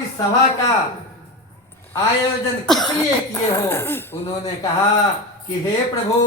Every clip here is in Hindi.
आप इस सभा का आयोजन किस लिए किए हो? उन्होंने कहा कि हे प्रभु,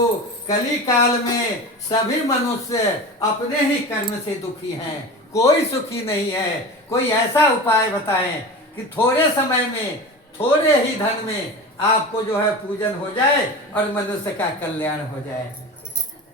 कली काल में सभी मनुष्य अपने ही कर्म से दुखी हैं, कोई सुखी नहीं है। कोई ऐसा उपाय बताएं कि थोड़े समय में, थोड़े ही धन में आपको जो है पूजन हो जाए और मनुष्य का कल्याण हो जाए।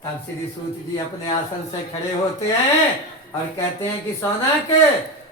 तब श्री सूत जी अपने आसन से खड़े होते हैं और कहते हैं कि सौनक,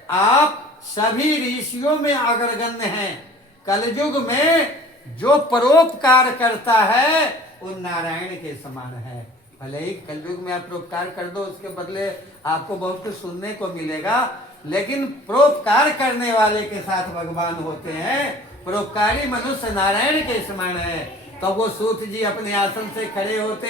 आप सभी ऋषियों में अग्रगण्य हैं। कलयुग में जो परोपकार करता है वो नारायण के समान है। भले ही कलयुग में आप परोपकार कर दो, उसके बदले आपको बहुत कुछ सुनने को मिलेगा, लेकिन परोपकार करने वाले के साथ भगवान होते हैं। परोपकारी मनुष्य नारायण के समान है। तो वो सूत जी अपने आसन से खड़े होते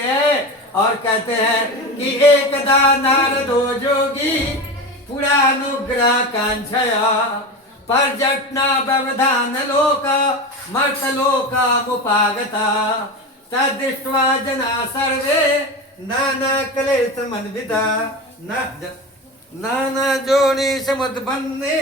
हैं और कहते हैं कि एकदा नारदो जोगी पुरानुग्रह कांक्षया पर्यटना व्यवधान लोक मर्तलोक मुपागता तदृष्ट्वा जना सर्वे नाना क्लेश मनविदा नाना जोनि समुद्बन्ने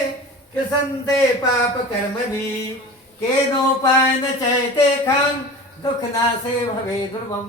कृसन्ते पाप कर्म भी केनोपायन चैते खान दुख नाशे भवे ध्रुवम।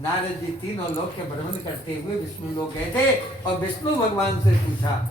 नारद जी तीनों लोक के भ्रमण करते हुए विष्णु लोक गए थे और विष्णु भगवान से पूछा।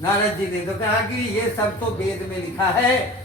नारद जी ने तो कहा कि ये सब तो वेद में लिखा है,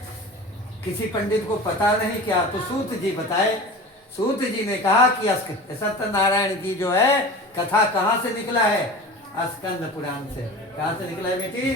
किसी पंडित को पता नहीं क्या? तो सूत जी बताए। सूत जी ने कहा कि सत्यनारायण की जो है कथा कहाँ से निकला है? स्कंद पुराण से। कहाँ से निकला है बेटी?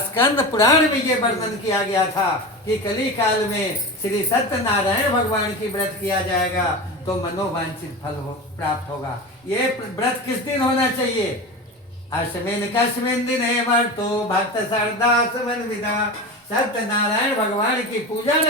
स्कंद पुराण में ये वर्णन किया गया था कि कली काल में श्री सत्यनारायण भगवान की व्रत किया जाएगा तो मनोवांछित फल प्राप्त होगा। ये व्रत किस दिन होना चाहिए? अश्विन कस्मिन दिन है वर्तो भक्त सरदास मन विदा। सत्यनारायण भगवान की पूजन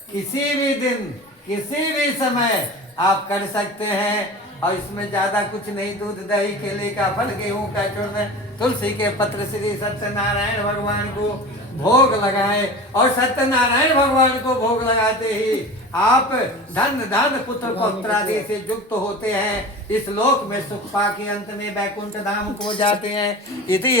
किसी भी दिन, किसी भी समय आप कर सकते हैं। और इसमें ज्यादा कुछ नहीं, दूध दही केले का फल गेहूं का चूर्ण तुलसी के पत्र श्री सत्यनारायण भगवान को भोग लगाए। और सत्यनारायण भगवान को भोग लगाते ही आप धन धन पुत्र पौत्रादि से युक्त होते हैं। इस लोक में सुख पाके अंत में वैकुंठ धाम को जाते हैं। इति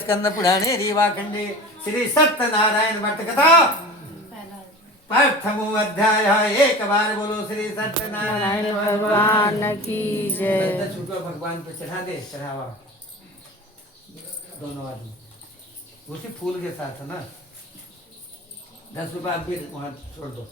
स्कंद पुराणे रीवाखंडे श्री सत्यनारायण व्रत कथा प्रथमो अध्याय। एक बार बोलो श्री सत्यनारायण भगवान की जय। शुक्र भगवान पे चढ़ा दे, चढ़ावा दोनों आदमी उसी फूल के साथ है ना। 10 रुपये आप भी वहां छोड़ दो।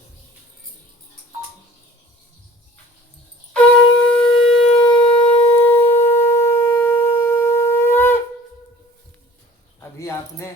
अभी आपने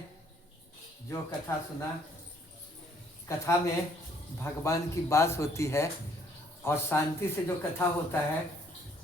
जो कथा सुना, कथा में भगवान की बात होती है और शांति से जो कथा होता है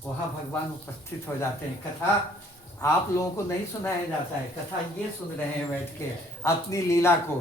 वहाँ भगवान उपस्थित हो जाते हैं। कथा आप लोगों को नहीं सुनाया जाता है, कथा ये सुन रहे हैं बैठ के अपनी लीला को।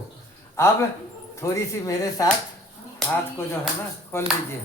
अब थोड़ी सी मेरे साथ हाथ को जो है ना खोल लीजिए।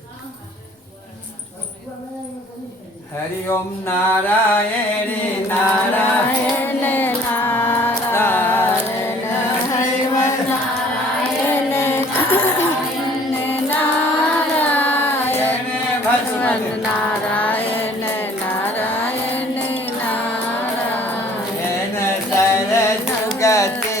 हरि ओम नारायण नारायण नारायण हरि नारायण नारायण नारायण भगवान नारायण नारायण नारायण सर जुगति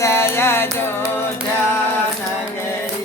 रय जो जानगरी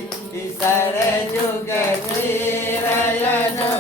सर जुगति रय जो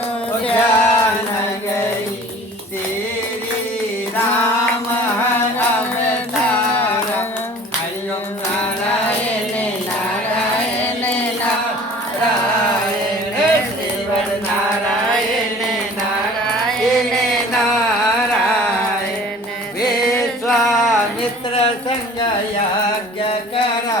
संग यज्ञ करा।